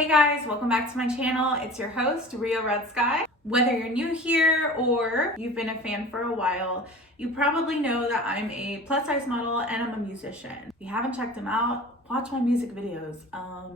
Hey guys, welcome back to my channel. It's your host, Rio Red Sky. Whether you're new here or you've been a fan for a while, you probably know that I'm a plus size model and I'm a musician. If you haven't checked them out, watch my music videos.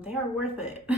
They are worth it.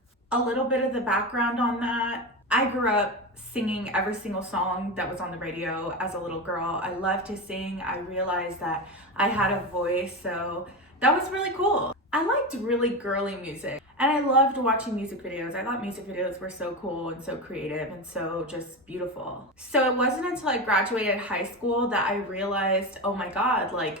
A little bit of the background on that. I grew up singing every single song that was on the radio as a little girl. I loved to sing. I realized that I had a voice, so that was really cool. I liked really girly music and I loved watching music videos. I thought music videos were so cool and so creative and so just beautiful. So it wasn't until I graduated high school that I realized, oh my God, like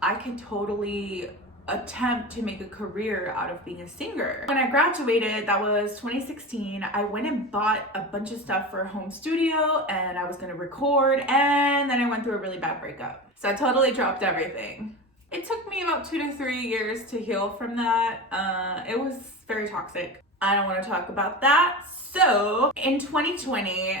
I could totally attempt to make a career out of being a singer. When I graduated, that was 2016, I went and bought a bunch of stuff for a home studio and I was gonna record, and then I went through a really bad breakup. So I totally dropped everything. It took me about 2 to 3 years to heal from that. It was very toxic. I don't want to talk about that. So in 2020,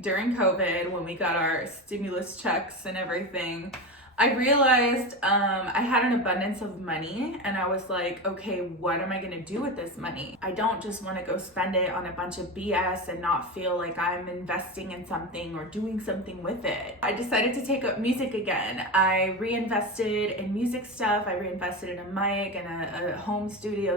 during COVID, when we got our stimulus checks and everything, I realized I had an abundance of money and I was like, okay, what am I gonna do with this money? I don't just wanna go spend it on a bunch of BS and not feel like I'm investing in something or doing something with it. I decided to take up music again. I reinvested in music stuff. I reinvested in a mic and a home studio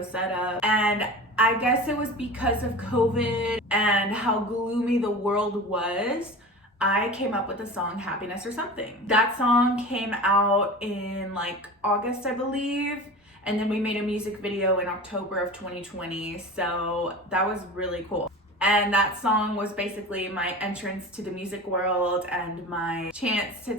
setup. And I guess it was because of COVID and how gloomy the world was, I came up with the song Happiness or Something. That song came out in like August, I believe, and then we made a music video in October of 2020, so that was really cool. And that song was basically my entrance to the music world and my chance to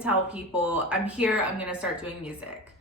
tell people, I'm here, I'm gonna start doing music.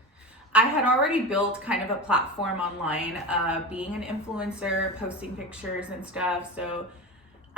I had already built kind of a platform online, being an influencer, posting pictures and stuff, so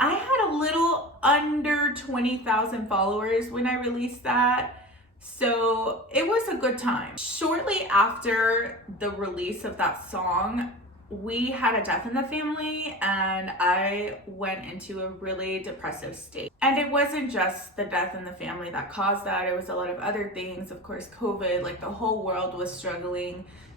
I had a little under 20,000 followers when I released that, so it was a good time. Shortly after the release of that song, we had a death in the family and I went into a really depressive state. And it wasn't just the death in the family that caused that, it was a lot of other things. Of course, COVID, like the whole world was struggling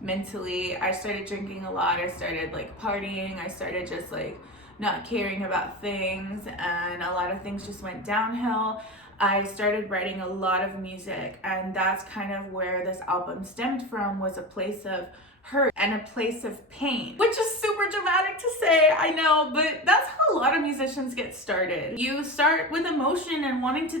mentally. I started drinking a lot, I started like partying, I started just like not caring about things, and a lot of things just went downhill. I started writing a lot of music, and that's kind of where this album stemmed from, was a place of hurt and a place of pain, which is super dramatic to say, I know, but that's how a lot of musicians get started. You start with emotion and wanting to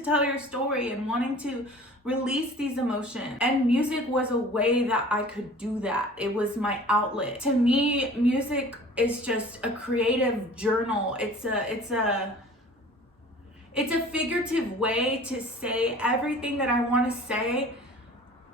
tell your story and wanting to release these emotions, and music was a way that I could do that. It was my outlet. To me, music is just a creative journal. It's a figurative way to say everything that I want to say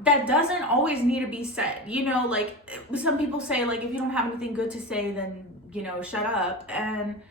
that doesn't always need to be said. You know, like some people say, like, if you don't have anything good to say, then, you know, shut up. And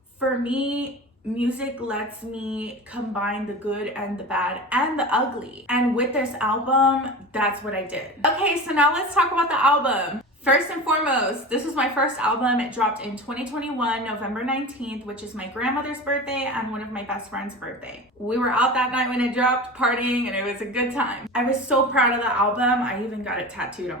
for me, music lets me combine the good and the bad and the ugly. And with this album, that's what I did. Okay, so now let's talk about the album. First and foremost, this was my first album. It dropped in 2021, November 19th, which is my grandmother's birthday and one of my best friend's birthday. We were out that night when it dropped, partying, and it was a good time. I was so proud of the album. I even got it tattooed on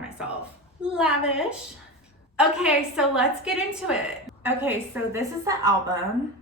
myself. Lavish. Okay, so let's get into it. Okay, so this is the album.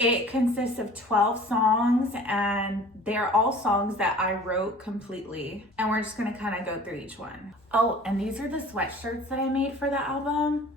It consists of 12 songs, and they're all songs that I wrote completely. And we're just gonna kind of go through each one. Oh, and these are the sweatshirts that I made for the album.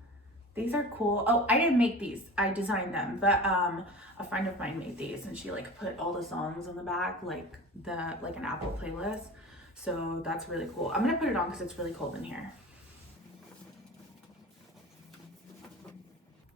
These are cool. Oh, I didn't make these, I designed them, but a friend of mine made these, and she like put all the songs on the back, like an Apple playlist. So that's really cool. I'm gonna put it on because it's really cold in here.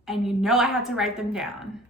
And you know I had to write them down.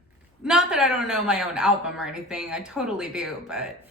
Not that I don't know my own album or anything, I totally do, but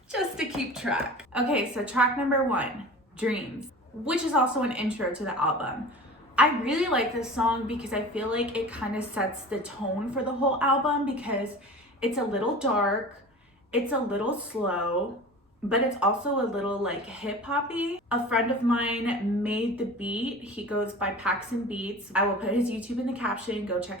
just to keep track. Okay, so track number 1, Dreams, which is also an intro to the album. I really like this song because I feel like it kind of sets the tone for the whole album, because it's a little dark, it's a little slow, but it's also a little like hip-hoppy. A friend of mine made the beat. He goes by Paxson Beats. I will put his YouTube in the caption, go check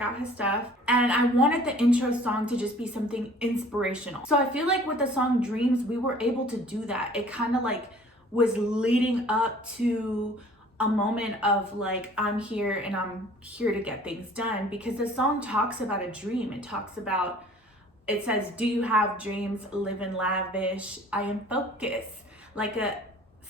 out his stuff. And I wanted the intro song to just be something inspirational. So I feel like with the song Dreams, we were able to do that. It kind of like was leading up to a moment of like, I'm here and I'm here to get things done, because the song talks about a dream. It says, do you have dreams? Live in lavish. I am focused like a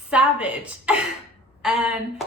savage. And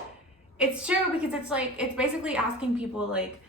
it's true, because it's like, it's basically asking people like,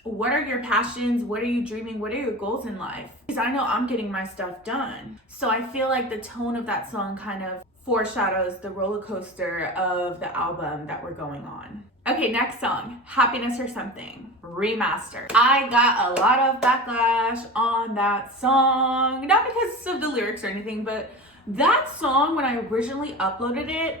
what are your passions? What are you dreaming? What are your goals in life? Because I know I'm getting my stuff done. So I feel like the tone of that song kind of foreshadows the roller coaster of the album that we're going on. Okay, next song, Happiness or Something, Remastered. I got a lot of backlash on that song, not because of the lyrics or anything, but that song, when I originally uploaded it,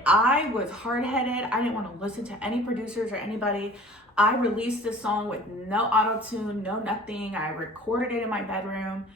I was hard-headed. I didn't want to listen to any producers or anybody. I released this song with no auto-tune, no nothing. I recorded it in my bedroom,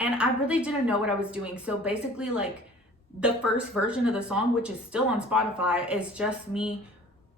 and I really didn't know what I was doing. So basically, like, the first version of the song, which is still on Spotify, is just me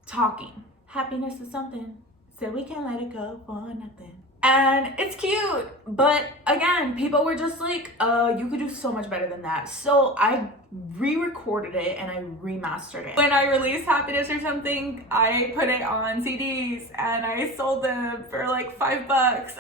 talking. Happiness is something, so we can't let it go for nothing. And it's cute, but again, people were just like, you could do so much better than that. So I re-recorded it and I remastered it. When I released Happiness or Something, I put it on CDs and I sold them for like $5.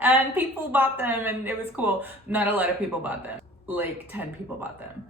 And people bought them and it was cool. Not a lot of people bought them. Like 10 people bought them.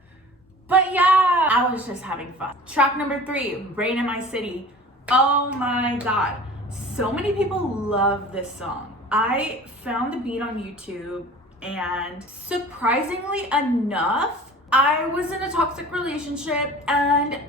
But yeah, I was just having fun. Track number 3, Rain in My City. Oh my God. So many people love this song. I found the beat on YouTube, and surprisingly enough, I was in a toxic relationship and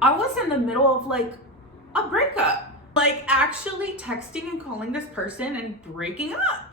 I was in the middle of like a breakup. Like actually texting and calling this person and breaking up.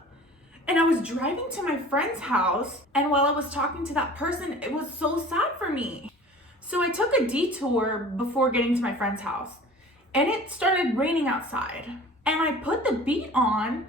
And I was driving to my friend's house, and while I was talking to that person, it was so sad for me. So I took a detour before getting to my friend's house. And it started raining outside. And I put the beat on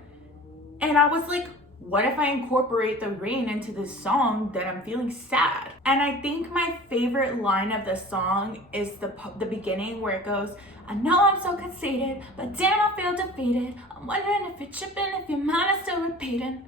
and I was like, what if I incorporate the rain into this song that I'm feeling sad? And I think my favorite line of the song is the beginning, where it goes, I know I'm so conceited, but damn, I feel defeated. I'm wondering if you're tripping, if your mind is still repeating.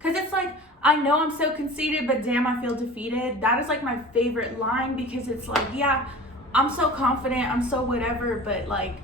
Cause it's like, I know I'm so conceited, but damn, I feel defeated. That is like my favorite line, because it's like, yeah, I'm so confident, I'm so whatever, but like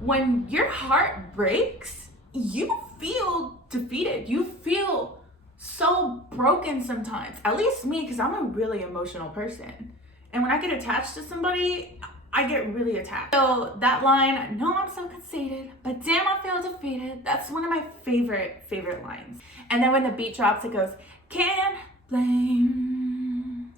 when your heart breaks, you feel defeated. You feel so broken sometimes. At least me, because I'm a really emotional person. And when I get attached to somebody, I get really attached. So that line, no, I'm so conceited, but damn, I feel defeated. That's one of my favorite lines. And then when the beat drops, it goes, can't blame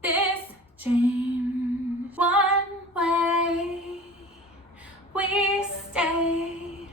this change. One way we stayed.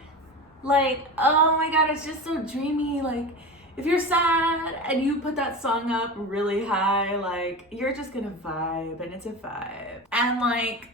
Like, oh my God, it's just so dreamy. Like, if you're sad and you put that song up really high, like, you're just gonna vibe, and it's a vibe. And like,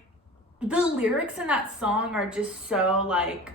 the lyrics in that song are just so like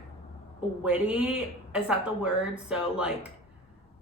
witty. Is that the word? So like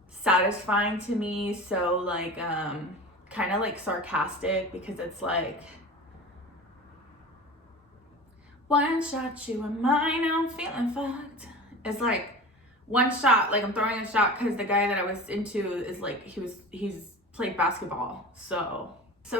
satisfying to me. So like kind of like sarcastic, because it's like, one shot, you were mine, I'm feeling fucked. It's like one shot, like I'm throwing a shot because the guy that I was into is like, he's played basketball. So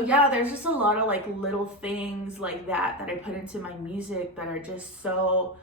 yeah, there's just a lot of like little things like that I put into my music that are just so,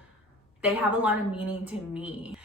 they have a lot of meaning to me.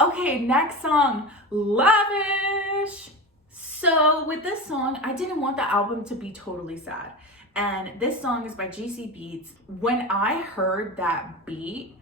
Okay, next song, Lavish. So with this song, I didn't want the album to be totally sad. And this song is by GC Beats. When I heard that beat,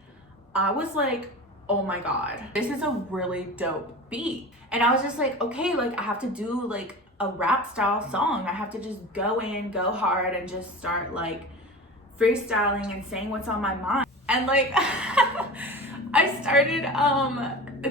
I was like, oh my God, this is a really dope beat. And I was just like, okay, like I have to do like a rap style song. I have to just go in, go hard, and just start like freestyling and saying what's on my mind. And like, I started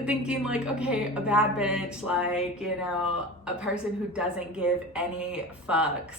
thinking like, okay, a bad bitch, like, you know, a person who doesn't give any fucks.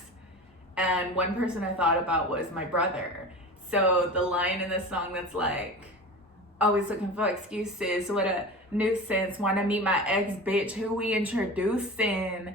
And one person I thought about was my brother. So the line in this song that's like, always looking for excuses, what a nuisance, wanna meet my ex bitch, who we introducing.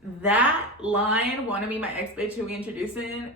That line, wanna meet my ex bitch, who we introducing,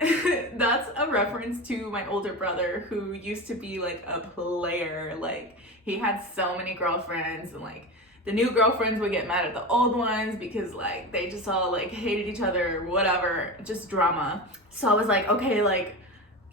that's a reference to my older brother, who used to be like a player. Like he had so many girlfriends, and like the new girlfriends would get mad at the old ones because like they just all like hated each other or whatever, just drama. So I was like, okay, like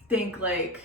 think like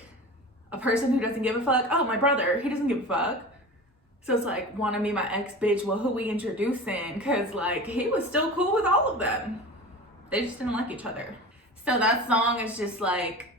a person who doesn't give a fuck. Oh, my brother, he doesn't give a fuck. So it's like, wanna be my ex bitch? Well, who we introducing? Cause like, he was still cool with all of them. They just didn't like each other. So that song is just like,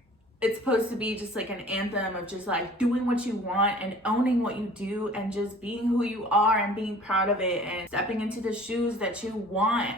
it's supposed to be just like an anthem of just like doing what you want and owning what you do and just being who you are and being proud of it and stepping into the shoes that you want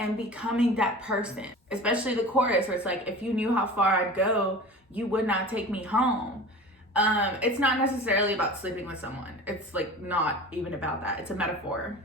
and becoming that person. Especially the chorus where it's like, if you knew how far I'd go, you would not take me home. It's not necessarily about sleeping with someone. It's like not even about that. It's a metaphor,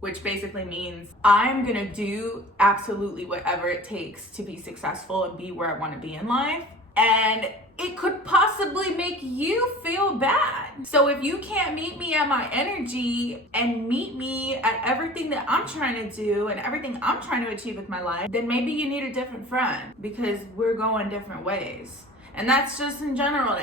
which basically means I'm gonna do absolutely whatever it takes to be successful and be where I wanna be in life. And it could possibly make you feel bad. So if you can't meet me at my energy and meet me at everything that I'm trying to do and everything I'm trying to achieve with my life, then maybe you need a different friend because we're going different ways. And that's just in general to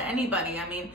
anybody. I mean,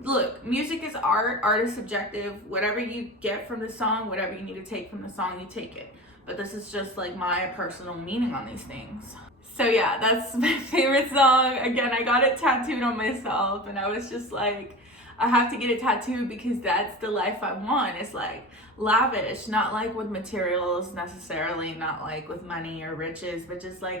look, music is art. Art is subjective. Whatever you get from the song, whatever you need to take from the song, you take it. But this is just like my personal meaning on these things. So yeah, that's my favorite song. Again, I got it tattooed on myself and I was just like, I have to get it tattooed because that's the life I want. It's like lavish, not like with materials necessarily, not like with money or riches, but just like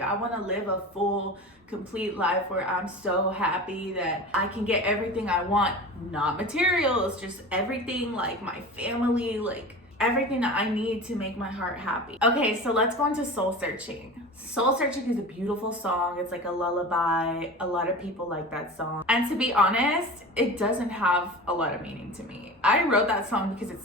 I want to live a full, complete life where I'm so happy that I can get everything I want, not materials, just everything, like my family, like everything that I need to make my heart happy. Okay, so let's go into Soul Searching. Soul Searching is a beautiful song. It's like a lullaby. A lot of people like that song. And to be honest, it doesn't have a lot of meaning to me. I wrote that song because it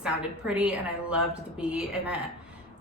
sounded pretty and I loved the beat. And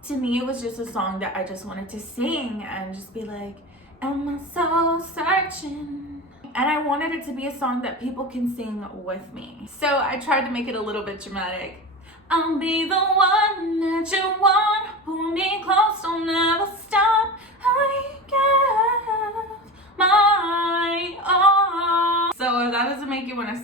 to me, it was just a song that I just wanted to sing and just be like, am I soul searching? And I wanted it to be a song that people can sing with me. So I tried to make it a little bit dramatic. I'll be the one that you want. Pull me close, don't never stop. I give my all. So if that doesn't make you want to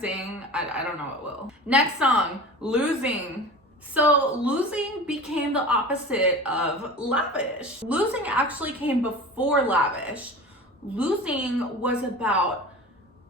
sing, I don't know what will. Next song, Losing. So Losing became the opposite of Lavish. Losing actually came before Lavish. Losing was about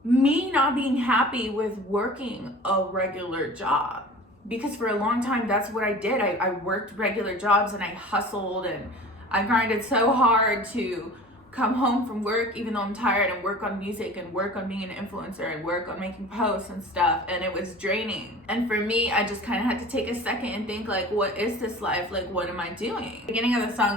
me not being happy with working a regular job. Because for a long time, that's what I did. I worked regular jobs and I hustled and I grinded so hard to come home from work, even though I'm tired, and work on music and work on being an influencer and work on making posts and stuff. And it was draining. And for me, I just kind of had to take a second and think like, what is this life? Like, what am I doing? The beginning of the song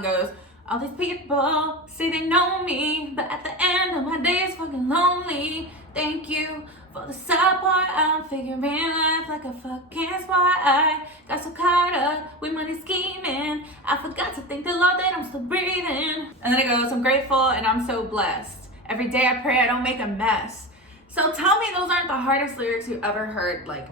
goes, all these people say they know me, but at the end of my day, it's fucking lonely. Thank you for the support. I'm figuring life like a fucking spy. I got so caught up with money scheming. I forgot to thank the Lord that I'm still breathing. And then it goes, I'm grateful and I'm so blessed. Every day I pray I don't make a mess. So tell me those aren't the hardest lyrics you ever heard, like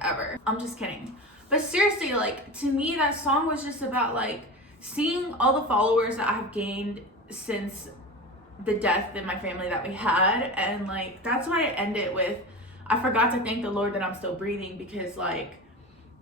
ever. I'm just kidding. But seriously, like to me, that song was just about like seeing all the followers that I've gained since the death in my family that we had. And like, that's why I end it with, I forgot to thank the Lord that I'm still breathing, because like,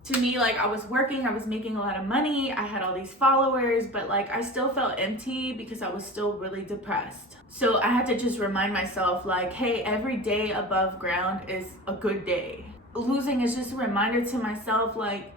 to me, like I was working, I was making a lot of money, I had all these followers, but like I still felt empty because I was still really depressed. So I had to just remind myself like, hey, every day above ground is a good day. Losing is just a reminder to myself, like,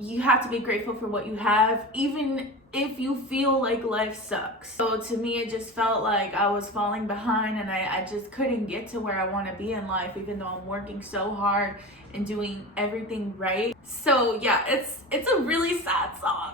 you have to be grateful for what you have, even if you feel like life sucks. So to me, it just felt like I was falling behind and I just couldn't get to where I want to be in life, even though I'm working so hard and doing everything right. So yeah, it's a really sad song.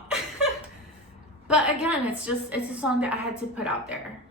But again, it's a song that I had to put out there.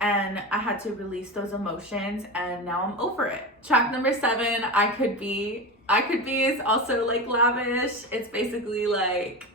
And I had to release those emotions, and now I'm over it. Track number 7, I Could Be is also like Lavish. It's basically like,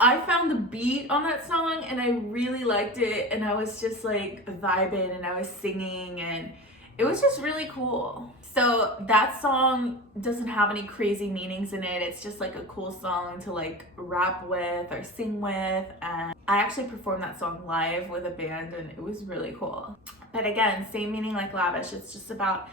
I found the beat on that song and I really liked it, and I was just like vibing and I was singing and it was just really cool. So that song doesn't have any crazy meanings in it. It's just like a cool song to like rap with or sing with. And I actually performed that song live with a band and it was really cool. But again, same meaning like Lavish. It's just about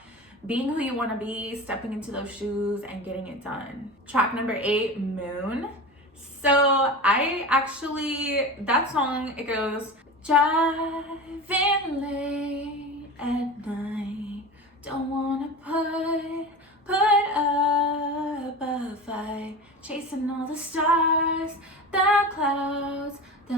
being who you want to be, stepping into those shoes and getting it done. Track number 8, Moon. So that song, it goes, driving late at night, Don't wanna put up a fight, chasing all the stars, the clouds, the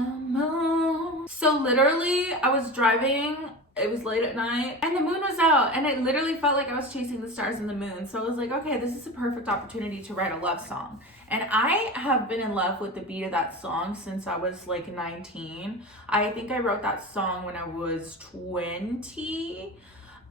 moon. So literally, I was driving, it was late at night, and the moon was out, and it literally felt like I was chasing the stars and the moon. So I was like, okay, this is a perfect opportunity to write a love song. And I have been in love with the beat of that song since I was like 19. I think I wrote that song when I was 20.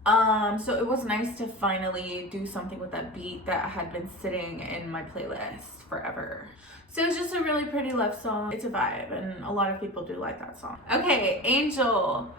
So it was nice to finally do something with that beat that had been sitting in my playlist forever. So it's just a really pretty love song. It's a vibe, and a lot of people do like that song. Okay, Angel.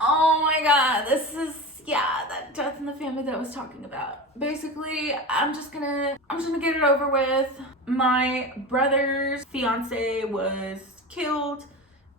Oh my god, this is, yeah, that death in the family that I was talking about. Basically, I'm just gonna get it over with. My brother's fiance was killed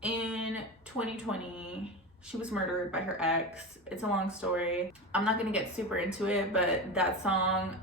in 2020. She was murdered by her ex. It's a long story. I'm not gonna get super into it, but that song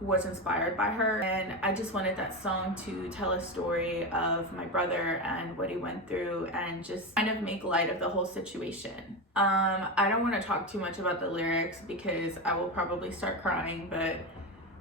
was inspired by her, and I just wanted that song to tell a story of my brother and what he went through, and just kind of make light of the whole situation. I don't want to talk too much about the lyrics because I will probably start crying, but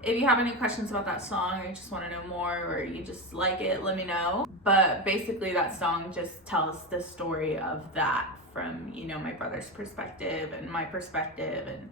if you have any questions about that song, or you just want to know more, or you just like it, let me know. But basically that song just tells the story of that from, you know, my brother's perspective and my perspective, and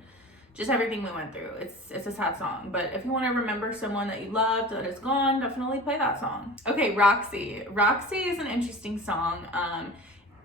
just everything we went through. It's a sad song, but if you want to remember someone that you loved that is gone, definitely play that song. Okay, ROXY. ROXY is an interesting song.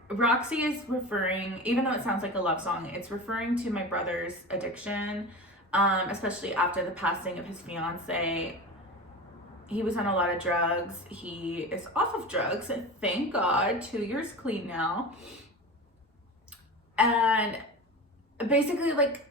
ROXY is referring, even though it sounds like a love song, it's referring to my brother's addiction, especially after the passing of his fiance. He was on a lot of drugs. He is off of drugs, thank God, 2 years clean now. And basically, like,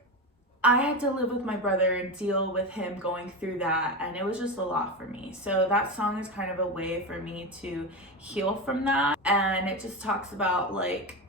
I had to live with my brother and deal with him going through that, and it was just a lot for me. So that song is kind of a way for me to heal from that, and it just talks about, like,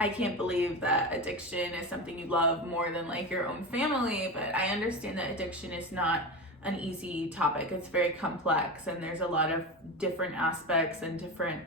I can't believe that addiction is something you love more than like your own family, but I understand that addiction is not an easy topic. It's very complex, and there's a lot of different aspects and different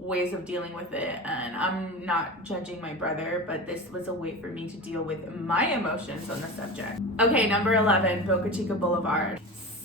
ways of dealing with it, and I'm not judging my brother, but this was a way for me to deal with my emotions on the subject. Okay, number 11, Boca Chica Boulevard.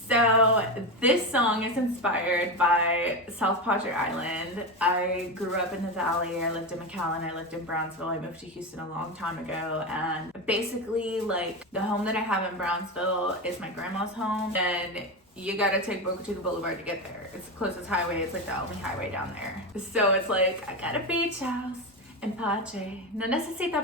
So this song is inspired by South Padre Island. I grew up in the Valley. I lived in McAllen. I lived in Brownsville. I moved to Houston a long time ago, and basically, like, the home that I have in Brownsville is my grandma's home, and you gotta take Boca Chica Boulevard to get there. It's the closest highway. It's like the only highway down there. So it's like, I got a beach house en Pache. No necesita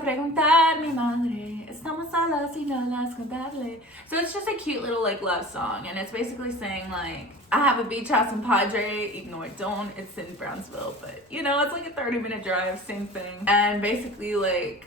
preguntar mi madre. Estamos solas y no las contarle. So it's just a cute little like love song, and it's basically saying like, I have a beach house in Padre, even though I don't. It's in Brownsville, but you know, it's like a 30-minute drive, same thing. And basically, like,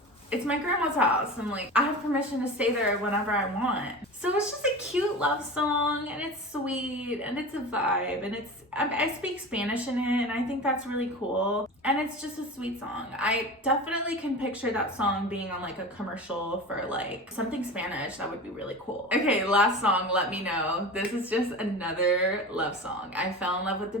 it's my grandma's house, and like, I have permission to stay there whenever I want. So it's just a cute love song, and it's sweet, and it's a vibe, and I speak Spanish in it, and I think that's really cool. And it's just a sweet song. I definitely can picture that song being on like a commercial for like something Spanish. That would be really cool. Okay, last song, Let Me Know. This is just another love song. I fell in love with the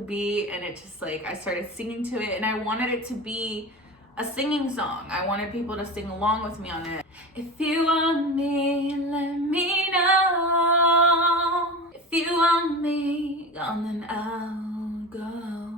beat, and it just like, I started singing to it, and I wanted it to be a singing song. I wanted people to sing along with me on it. If you want me, let me know. If you want me, then I'll go.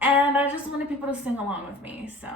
And I just wanted people to sing along with me. So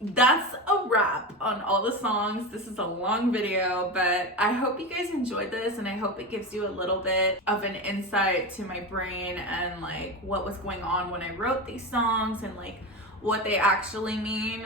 that's a wrap on all the songs. This is a long video, but I hope you guys enjoyed this, and I hope it gives you a little bit of an insight to my brain and like what was going on when I wrote these songs, and like what they actually mean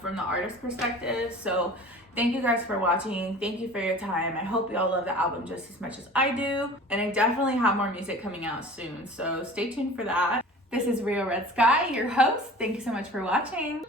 from the artist perspective. So thank you guys for watching. Thank you for your time. I hope y'all love the album just as much as I do, and I definitely have more music coming out soon, so stay tuned for that. This is Rio Red Sky, your host. Thank you so much for watching.